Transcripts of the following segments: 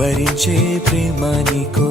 వరించే ప్రేమ నీకో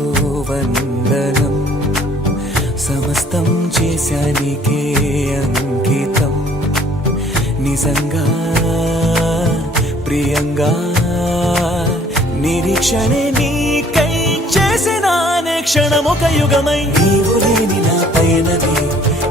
వందనం, సమస్తం చేశానికే అంకితం. నిజంగా ప్రియంగా నిరీక్షణే నీకై చేసిన క్షణమొక యుగమై. నీవు లేని నా పయనమే,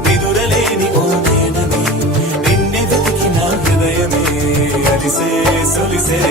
నిదురలేని ఓ నయనమే, నిన్నే వెతికిన హృదయమే అలిసే సొలిసే.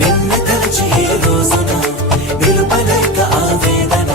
నిన్ను తలచి ఏ రోజున నిలుపలేక ఆవేదన,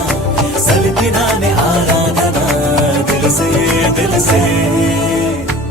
సలిపినానే ఆరాధన తెలిసే తెలిసే.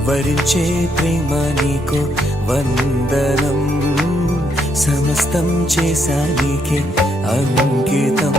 వరించే ప్రేమ నీకు వందనం, సమస్తం చేశానికే అంకితం.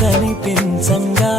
కనిపించంగా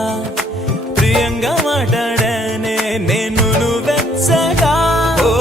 ప్రియంగా మాట్లాడనే నేను వెచ్చగా. ఓ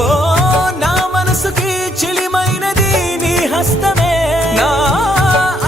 నా మనసుకి చిలిమైనది నీ హస్తమే, నా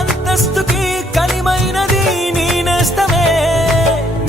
అంతస్తుకి కలిమైనది నీ నేస్తమే.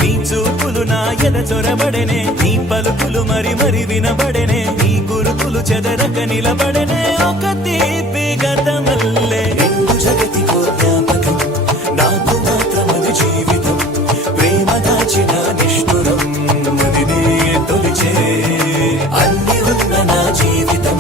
నీ చూపులు నా ఎద చొరబడనే, నీ పలుకులు మరి మరి వినబడనే, నీ గురుకులు చెదరక నిలబడనే. ఒక తీపి గతమల్లే రెండు జగతికో జ్ఞాపకం, నాకు మాత్రమది జీవితం. ప్రేమ దాచిన నిష్ఠురం నదినే తొలిచే. అన్ని ఉన్న నా జీవితం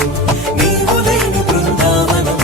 నీవు లేని బృందావనం,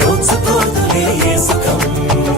నోచుకోదులే ఏ సుఖం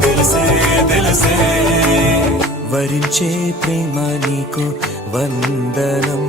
తెలిసే తెలిసే. వరించే ప్రేమ నీకు వందనం,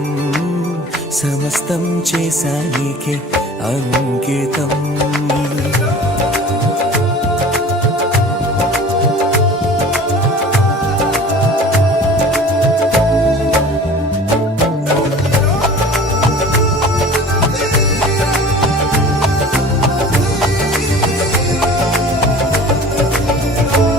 సమస్తం చేశానికే అంకితం.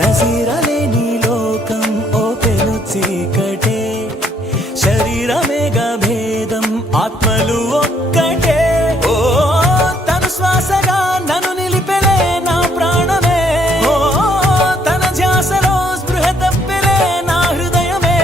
నజీరలేని లోకం ఓ పెను చీకటే, శరీరమేగా భేదం ఆత్మలు ఒక్కటే. ఓ తను శ్వాసగా నన్ను నిలిపెలే నా ప్రాణమే, ఓ తన ధ్యాసలో స్పృహ తప్పెలే నా హృదయమే.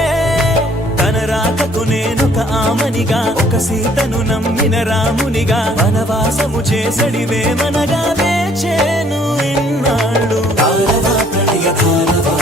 తన రాకకు నేనొక ఆమనిగా, ఒక సీతను నమ్మిన రామునిగా, వనవాసము చేసడివే మనగా వేచేను ఇన్నాళ్ళు. తారవా ప్రణయ ధారవా,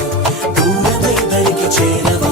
దూరమై దరికి చేరవా,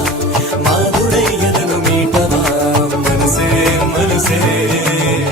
మాధురయ్యలను మీటవా మనసే మనసే.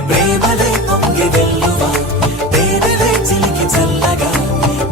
ప్రేమలై పొంగి వెల్లువా, తేనెలై చిలికి చల్లగా,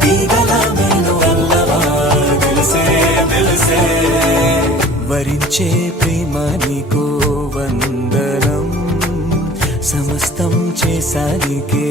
తీగలా మేను వల్లవా తెలిసే తెలిసే. వరించే ప్రేమ నీకు వందనం, సమస్తం చేశానికే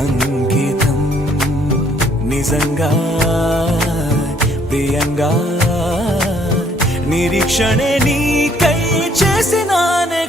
అంకితం. నిజంగా ప్రియంగా నిరీక్షణే నీకై చేసిన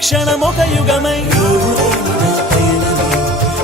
క్షణమొక యుగమై.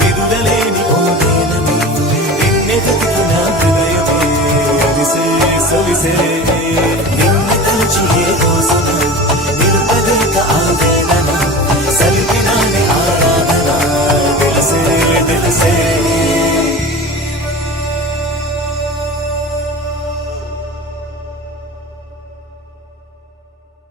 నిదురలేని ఓ నయనమే, నిన్నే వెతికిన హృదయమే అలిసే సొలిసే.